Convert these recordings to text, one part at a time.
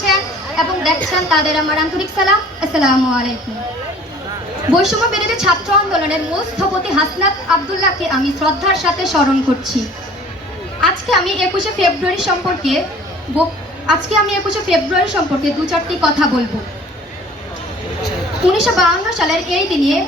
শুনছেন এবং দেখছেন তাদের আমার আন্তরিক সালাম, আসসালামু আলাইকুম। বৈষম্য বিরোধী ছাত্র আন্দোলনের মূল স্থপতি হাসনাত আব্দুল্লাহকে আমি শ্রদ্ধার সাথে স্মরণ করছি। আজকে আমি 21শে ফেব্রুয়ারি সম্পর্কে দু চারটি কথা বলবো। 1952 সালের এই দিনে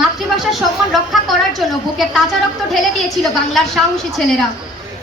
মাতৃভাষার সম্মান রক্ষা করার জন্য বুকের তাজা রক্ত ঢেলে দিয়েছিল বাংলার সাহসী ছেলেরা।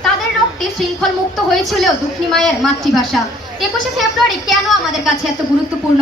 তাদের রক্তে শৃঙ্খল মুক্ত হয়েছিল দুঃখিনী মায়ের মাতৃভাষা। 21শে ফেব্রুয়ারি কেন আমাদের কাছে এত গুরুত্বপূর্ণ?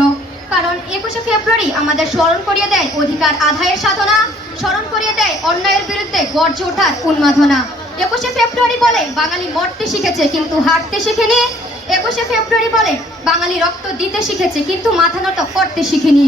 কারণ 21শে ফেব্রুয়ারি আমাদের স্মরণ করিয়ে দেয় অধিকার আদায়ের সাধনা, স্মরণ করিয়ে দেয় অন্যায়ের বিরুদ্ধে গর্জে ওঠার উন্মাদনা। 21শে ফেব্রুয়ারি বলে বাঙালি মরতে শিখেছে কিন্তু হারতে শিখেনি। 21শে ফেব্রুয়ারি বলে বাঙালি রক্ত দিতে শিখেছে কিন্তু মাথা নত করতে শিখেনি।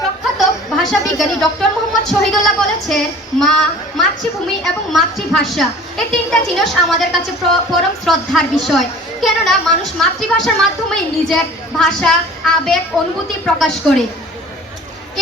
প্রখ্যাত ভাষাবিজ্ঞানী ডক্টর মোহাম্মদ শহীদুল্লাহ বলেছে, মা, মাতৃভূমি এবং মাতৃভাষা এই তিনটা জিনিস আমাদের কাছে পরম শ্রদ্ধার বিষয়। কেননা মানুষ মাতৃভাষার মাধ্যমেই নিজের ভাষা, আবেগ, অনুভূতি প্রকাশ করে।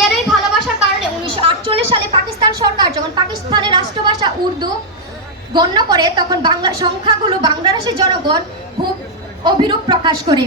এর এই ভালোবাসার কারণে 1948 সালে পাকিস্তান সরকার যখন পাকিস্তানের রাষ্ট্রভাষা উর্দু গণ্য করে, তখন বাংলা সংখ্যাগুলো বাংলাদেশের জনগণ খুব অভিরূপ প্রকাশ করে।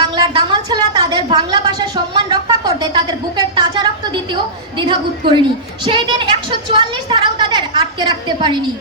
বাংলার দামাল ছেলেরা তাদের বাংলা ভাষার সম্মান রক্ষা করতে তাদের বুকের তাজা রক্ত দিতেও দ্বিধাবোধ করেনি। সেই দিন 144 ধারাও তাদের আটকে রাখতে পারেনি।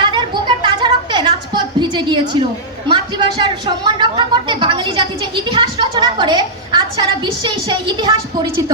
তাদের বুকের তাজা রক্তে রাজপথ ভিজে গিয়েছিল। মাতৃভাষার সম্মান রক্ষা করতে বাঙালি জাতি যে ইতিহাস রচনা করে, আজ সারা বিশ্বেই সেই ইতিহাস পরিচিত।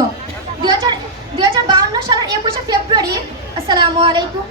2052 সালের 21শে ফেব্রুয়ারি, আসসালামু আলাইকুম।